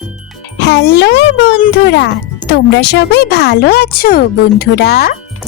Hello বন্ধুরা, তোমরা সবাই ভালো আছো? বন্ধুরা,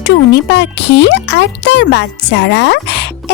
টুনি পাখি আর তার বাচ্চারা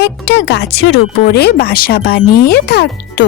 একটা গাছের উপরে বাসা বানিয়ে থাকতো।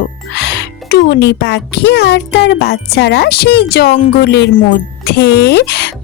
টুনি পাখি আর তার বাচ্চারা সেই জঙ্গলের মধ্যে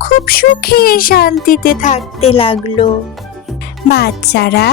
খুব সুখে শান্তিতে থাকতে লাগলো। বাচ্চারা,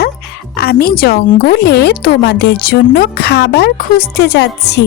আমি জঙ্গলে তোমাদের জন্য খাবার খুঁজতে যাচ্ছি।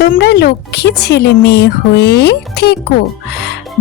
তোমরা লক্ষ্মী ছেলে মেয়ে হয়ে থেকো,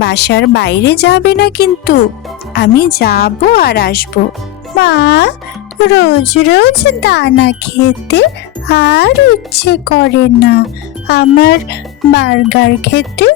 বাসার বাইরে যাবে না কিন্তু। আমি যাব আর আসব। মা, রোজ রোজ দানা খেতে আর ইচ্ছে করে না। আমার বার্গার খেতে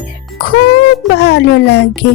খুব ভালো লাগে।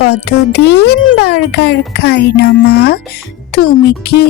কতদিন বার্গার খাই না মা। তুমি কি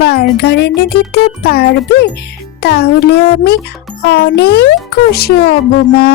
বার্গার এনে দিতে পারবে? তাহলে আমি অনেক খুশি হব মা।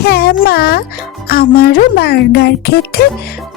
হ্যাঁ মা, আমারও বার্গার খেতে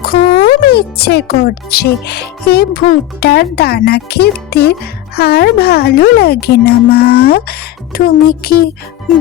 খুব ইচ্ছে করছে। এই ভুট্টার দানা খেতে আর ভালো লাগে না মা। তুমি কি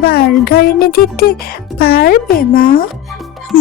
বার্গার এনে দিতে পারবে মা?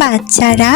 বাচ্চারা,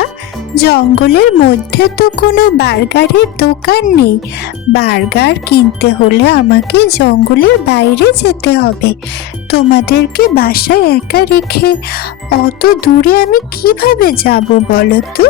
জঙ্গলের মধ্যে তো কোনো বার্গারের দোকান নেই। বার্গার কিনতে হলে আমাকে জঙ্গলের বাইরে যেতে হবে। তোমাদেরকে বাসায় একা রেখে অত দূরে আমি কিভাবে যাব বলো তো?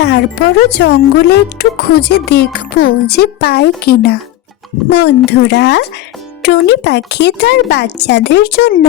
তারপরও জঙ্গলে একটু খুঁজে দেখবো যে পাই কিনা। বন্ধুরা, টুনি পাখি তার বাচ্চাদের জন্য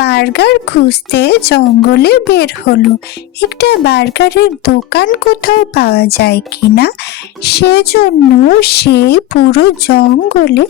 বার্গার খুঁজতে জঙ্গলে বের হলো। একটা বার্গারের দোকান কোথাও পাওয়া যায় কিনা সেজন্য সে পুরো জঙ্গলে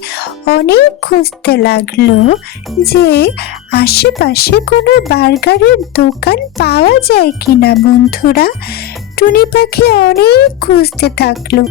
অনেক খুঁজতে লাগলো যে আশেপাশে কোনো বার্গারের দোকান পাওয়া যায় কিনা। বন্ধুরা, টুনি পাখি অনেক খুঁজতে থাকলো,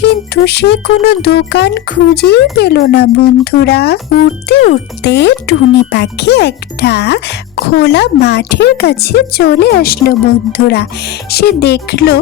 কিন্তু সে কোনো দোকান খুঁজেই পেল না। বন্ধুরা, উঠতে উঠতে টুনি পাখি একটা খোলা মাঠের কাছে চলে আসলো। বন্ধুরা, সে দেখলো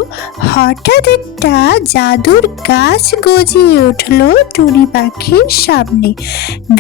হঠাৎ একটা জাদুর গাছ গজিয়ে উঠলো টুনি পাখির সামনে।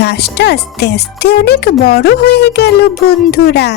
গাছটা আস্তে আস্তে অনেক বড় হয়ে গেল। বন্ধুরা,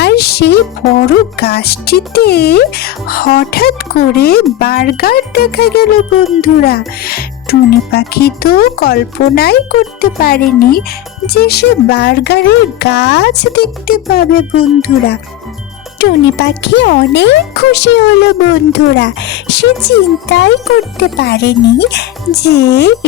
আর সেই বড় গাছটিতে হঠাৎ করে বার্গার দেখা গেল। বন্ধুরা, টুনি পাখি তো কল্পনাই করতে পারেনি যে সে বার্গারের গাছ দেখতে পাবে। বন্ধুরা, টুনি পাখি অনেক খুশি হলো। বন্ধুরা, সে চিন্তাই করতে পারেনি যে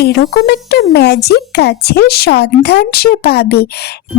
এরকম একটা ম্যাজিক গাছের সন্ধান সে পাবে,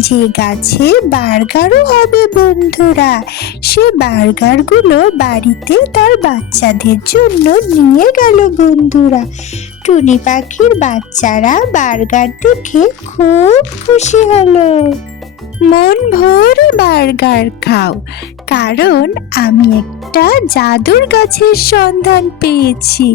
যে গাছে বার্গারও হবে। বন্ধুরা, সে বার্গারগুলো বাড়িতে তার বাচ্চাদের জন্য নিয়ে গেল। বন্ধুরা, টুনি পাখির বাচ্চারা বার্গার দেখে খুব খুশি হলো। মন ভরে বার্গার খাও, কারণ আমি একটা জাদুর গাছের সন্ধান পেয়েছি।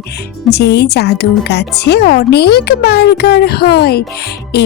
যেই জাদুর গাছে অনেক বার্গার হয়।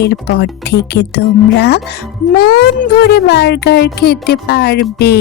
এরপর থেকে তোমরা মন ভরে বার্গার খেতে পারবে।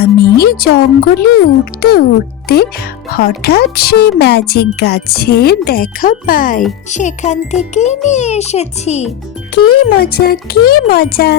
আমি জঙ্গলে উঠতে উঠতে হঠাৎ সেই ম্যাজিক গাছের দেখা পাই, সেখান থেকেই নিয়ে এসেছি। কি মজা, কি মজা!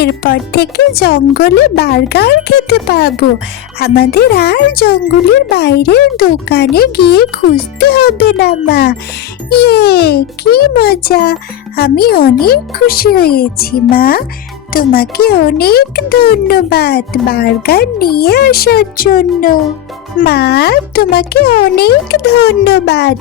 এরপর থেকে জঙ্গলে বার্গার খেতে পাবো। আমাদের আর জঙ্গলের বাইরের দোকানে গিয়ে খুঁজতে হবে না মা। ইয়ে, কি মজা! আমি অনেক খুশি হয়েছি মা। তোমাকে অনেক ধন্যবাদ বার্গার নিয়ে আসার জন্য। মা, তোমাকে অনেক ধন্যবাদ।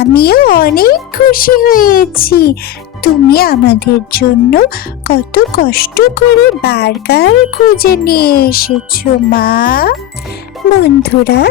আমিও অনেক খুশি হয়েছি। তুমি আমাদের জন্য কত কষ্ট করে বার্গার খুঁজে নিয়ে এসেছো মা। বন্ধুরা,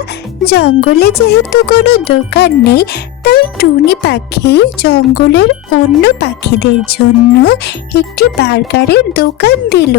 জঙ্গলে যেহেতু কোনো দোকান নেই, তাই টুনি পাখি জঙ্গলের অন্য পাখিদের জন্য একটি বার্গারের দোকান দিল।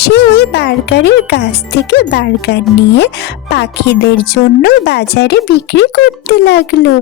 সে ওই বার্গারের গাছ থেকে বার্গার নিয়ে পাখিদের জন্য বাজারে বিক্রি করতে লাগলো।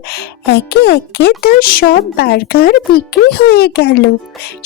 একে একে তার সব বার্গার বিক্রি হয়ে গেল।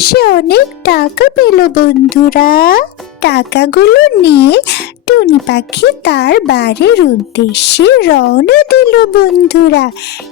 সে অনেক টাকা পেল। বন্ধুরা, টাকাগুলো নিয়ে টুনি পাখি তার বাড়ির উদ্দেশ্যে রওনা দিল। বন্ধুরা,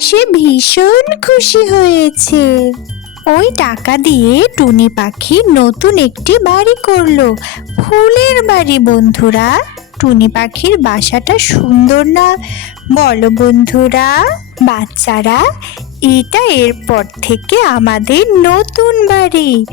সে ভীষণ খুশি হয়েছে। ওই টাকা দিয়ে টুনি পাখি নতুন একটি বাড়ি করলো, ফুলের বাড়ি। বন্ধুরা, টুনি পাখির বাসাটা সুন্দর না, বলো বন্ধুরা? বাচ্চারা, এটা এরপর থেকে আমাদের নতুন বাড়ি।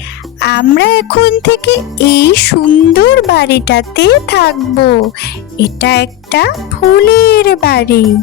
আমরা এখন থেকে এই সুন্দর বাড়িটাতে থাকবো। এটা একটা ফুলের বাড়ি।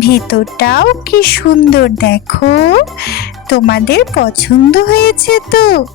ভিতরটাও কি সুন্দর দেখো। তোমাদের পছন্দ হয়েছে তো?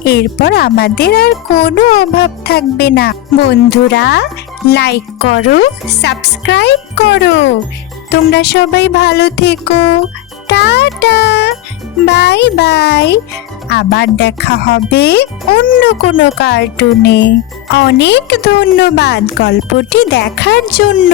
এরপর আমাদের আর কোনো অভাব থাকবে না। বন্ধুরা, লাইক করো, সাবস্ক্রাইব করো। তোমরা সবাই ভালো থেকো। Tata, bye bye. আবার দেখা হবে অন্য কোনো কার্টুনে। অনেক ধন্যবাদ গল্পটি দেখার জন্য।